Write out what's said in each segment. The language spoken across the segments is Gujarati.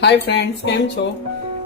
હાય ફ્રેન્ડ્સ, કેમ છો?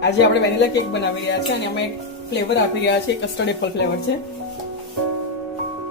આજે આપણે વેનીલા કેક બનાવી રહ્યા છે અને અમે એક ફ્લેવર આપી રહ્યા છે, કસ્ટર્ડ એપલ ફ્લેવર છે.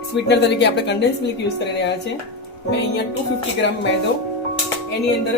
સ્વીટનર તરીકે આપણે કન્ડેન્સ મિલ્ક યુઝ કરી રહ્યા છે. મેં અહીંયા 250 ગ્રામ મેદો, એની અંદર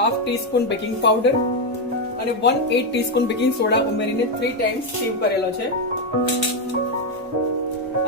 હાફ ટીસ્પૂન બેકિંગ પાવડર અને 1/8 ટીસ્પૂન બેકિંગ સોડા ઉમેરીને 3 ટાઈમ્સ સ્ટીમ કરેલો છે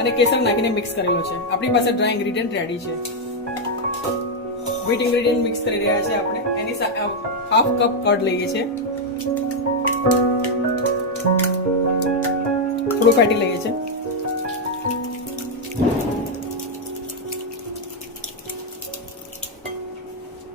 અને કેસર નાખીને મિક્સ કરેલો છે. આપણી પાસે ડ્રાય ઇન્ગ્રેડિયન્ટ રેડી છે. વ્હીટ ઇન્ગ્રેડિયન્ટ મિક્સ કરી રહ્યા છે આપણે. એની સાથે હાફ કપ કર્ડ લઈએ છીએ, થોડું ફેટી લઈએ છીએ.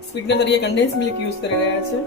સ્વીટનર તરીકે કન્ડેન્સ મિલ્ક યુઝ કરી રહ્યા છે.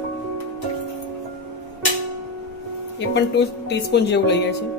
એ પણ 2 ટીસ્પૂન જેવું લઈએ છીએ.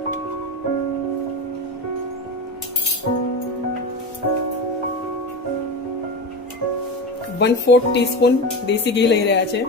वन फोर्थ टीस्पून देसी घी લઈ રહ્યા છે.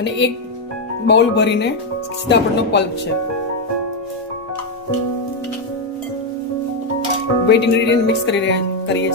અને એક બાઉલ ભરીને સીતાફળનો પલ્પ છે. વેટ ઇન્ગ્રેડિયન્ટ મિક્સ કરીએ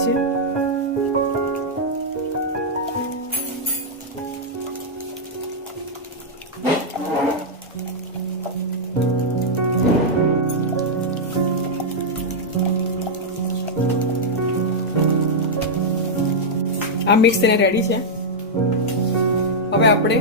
છીએ. આ મિક્સ થઈને રેડી છે. હવે આપણે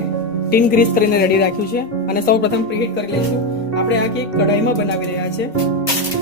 ટીન ગ્રીસ કરીને રેડી રાખ્યું છે અને સૌ પ્રથમ પ્રીહીટ કરી લઈશું. આપણે આ કેક કઢાઈમાં બનાવી રહ્યા છે,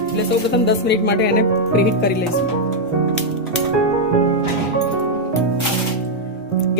એટલે સૌ પ્રથમ 10 મિનિટ માટે એને પ્રીહીટ કરી લઈશું.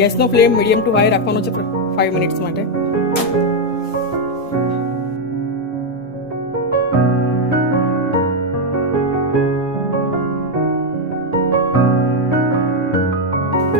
ગેસનો ફ્લેમ મીડિયમ ટુ હાઈ રાખવાનો છે 5 મિનિટ્સ માટે.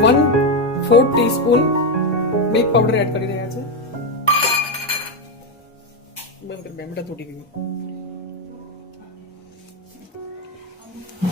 One 4 teaspoon milk powder add કરી રહ્યા છે. બંધ કરી, 2 મિનિટ તૂટી ગયું.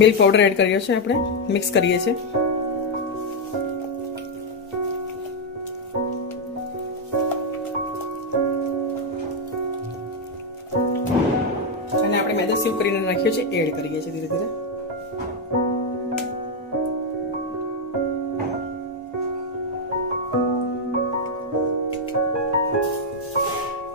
મિલ્ક પાવડર એડ કર્યો છે આપણે, મિક્સ કરીએ છીએ. અને આપણે મેદો સીવ કરીને રાખ્યો છે, એડ કરીએ છીએ ધીરે ધીરે.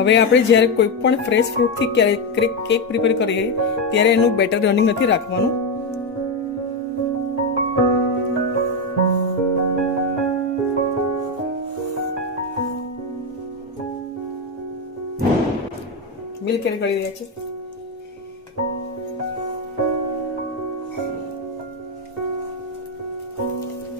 હવે આપણે જ્યારે કોઈ પણ ફ્રેશ ફ્રૂટથી કેક પ્રિપેર કરીએ ત્યારે એનું બેટર રનિંગ નથી રાખવાનું. મિલ્ક એડ કરી રહ્યા છે.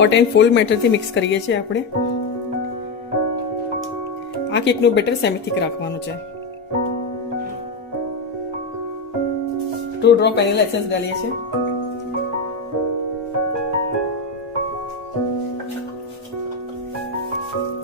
હોટ એન્ડ ફોલ્ડ મેથડથી મિક્સ કરીએ છીએ આપણે. આ કેકનું બેટર સેમી થીક રાખવાનું છે. 2 ડ્રોપ વેનીલા એસેન્સ ડાલીએ છીએ.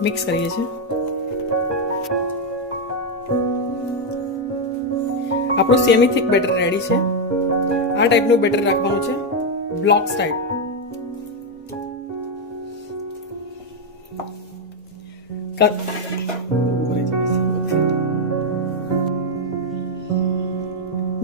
મિક્સ કરીએ છીએ. આપણું સેમી થીક બેટર રેડી છે. આ ટાઈપનું બેટર રાખવાનું છે, બ્લોક્સ ટાઈપ.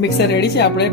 મિક્સર રેડી છે. આપણે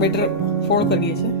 બેટર ફોલ્ડ કરીએ છીએ.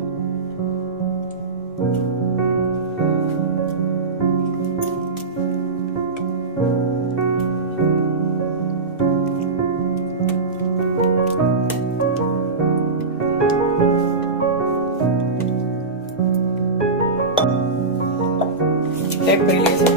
ટેપ કરી લઈએ છીએ.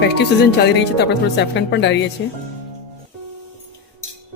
ફેસ્ટિવ સિઝન ચાલી રહી છે તો આપણે થોડું સેફ્રન પણ ડાળીએ છીએ.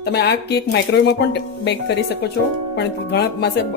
તમે આ કેક માઇક્રોવેવમાં પણ બેક કરી શકો છો, પણ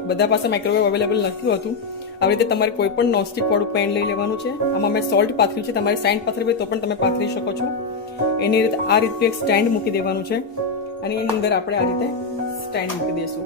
બધા પાસે માઇક્રોવેવ અવેલેબલ નથી હોતું. આવી રીતે તમારે કોઈ પણ નોનસ્ટિક વાળું પેન લઈ લેવાનું છે. આમાં મેં સોલ્ટ પાથર્યું છે. તમારે સાઇડ પાથરવી હોય તો પણ તમે પાથરી શકો છો. એની રીતે આ રીતે એક સ્ટેન્ડ મૂકી દેવાનું છે અને એની અંદર આપણે આ રીતે સ્ટેન્ડ મૂકી દઈશું.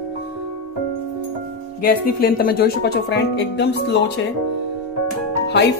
ગેસની ફ્લેમ તમે જોઈ શકો છો ફ્રેન્ડ, એકદમ સ્લો છે. હાઈ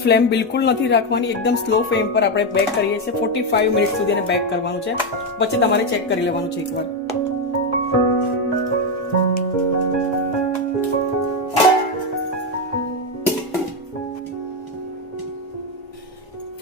ફ્લેમ બિલકુલ નથી રાખવાની, એકદમ સ્લો ફ્લેમ પર આપણે બેક કરીએ છીએ. 45 મિનિટ સુધી એને બેક કરવાનું છે. પછી તમારે ચેક કરી લેવાનું છે એકવાર.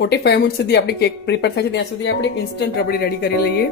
45 મિનિટ સુધી આપણી કેક પ્રિપેર થાય છે ત્યાં સુધી આપણે ઇન્સ્ટન્ટ રબડી રેડી કરી લઈએ.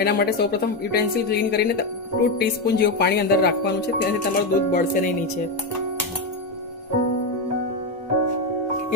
એના માટે સૌપ્રથમ યુટેન્સિલ ક્લીન કરીને 2 ટીસ્પૂન જેવું પાણી અંદર રાખવાનું છે, ત્યાંથી તમારું દૂધ બળશે નહીં નીચે.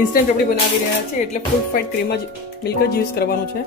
ઇન્સ્ટન્ટ રબડી બનાવી રહ્યા છે એટલે ફ્રૂટ ફાઇટ ક્રીમ જ મિલ્ક જ યુઝ કરવાનું છે.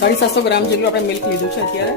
750 ગ્રામ જેટલું આપણે મિલ્ક લીધું છે અત્યારે.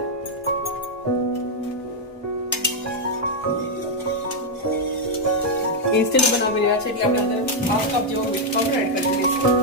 ઇન્સ્ટન્ટ બનાવી રહ્યા છે એટલે આપણે અંદર હાફ કપ જેવો મિલ્ક પાવડર એડ કરી દઈશું.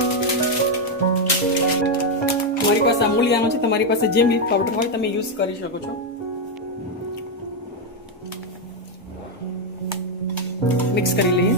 તમારી પાસે અમૂલ્યાનો છે, તમારી પાસે જે મિલ્ક પાવડર હોય તમે યુઝ કરી શકો છો. મિક્સ કરી લઈએ.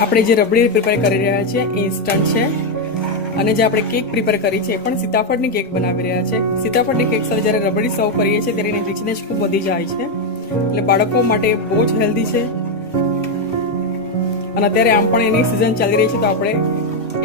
આપણે જે રબડી પ્રિપેર કરી રહ્યા છીએ ઇન્સ્ટન્ટ છે, અને જે આપણે કેક પ્રિપેર કરી છે એ પણ સીતાફળની કેક બનાવી રહ્યા છે. સીતાફળની કેક સાથે જ્યારે રબડી સર્વ કરીએ છીએ ત્યારે એની રિચનેસ ખૂબ વધી જાય છે, એટલે બાળકો માટે બહુ જ હેલ્ધી છે. અને અત્યારે આમ પણ એની સિઝન ચાલી રહી છે તો આપણે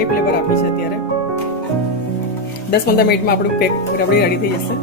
એ ફ્લેવર આપી છે. અત્યારે 10-15 મિનિટમાં આપણું કેક રબડી રેડી થઈ જશે.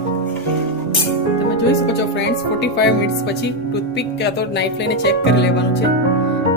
તમે જોઈ શકો છો ફ્રેન્ડ્સ, 45 મિનિટ્સ પછી ટૂથપીક કે તો નાઇફ લઈને ચેક કરી લેવાનું છે.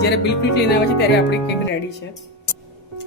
જ્યારે બિલકુલ ક્લીન આવે છે ત્યારે આપણી કેક રેડી છે.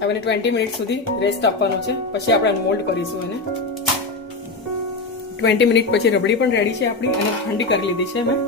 હવે 20 મિનિટ સુધી રેસ્ટ આપવાનો છે, પછી આપણે અનમોલ્ડ કરીશું એને. 20 મિનિટ પછી રબડી પણ રેડી છે આપણી, અને ઠંડી કરી લીધી છે મેં.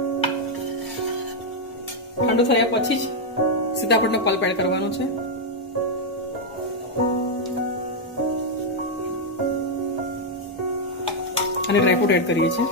ઠંડુ થયા પછી જ સીતાફળનો પલ્પ એડ કરવાનો છે. અને ડ્રાયફ્રૂટ એડ કરીએ છીએ.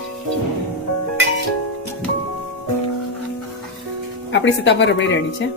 આપણી સીતાફળ રબડી રેડી છે.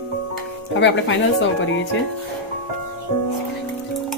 હવે આપણે ફાઇનલ સર્વ કરીએ છીએ.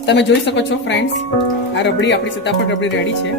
તમે જોઈ શકો છો ફ્રેન્ડ્સ, આ રબડી આપણી સીતાફળ રબડી રેડી છે.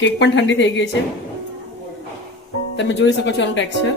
કેક પણ ઠંડી થઈ ગઈ છે. તમે જોઈ શકો છો આનું ટેક્સચર.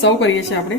સર્વ કરીએ છીએ આપણે.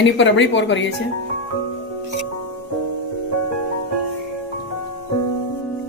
એની પર રબડી પોર કરીએ છીએ.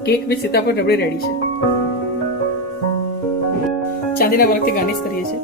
કેક વિથ સીતાફળ રબડી રેડી છે. ચાંદીના વર્કથી ગાર્નિશ કરીએ છીએ.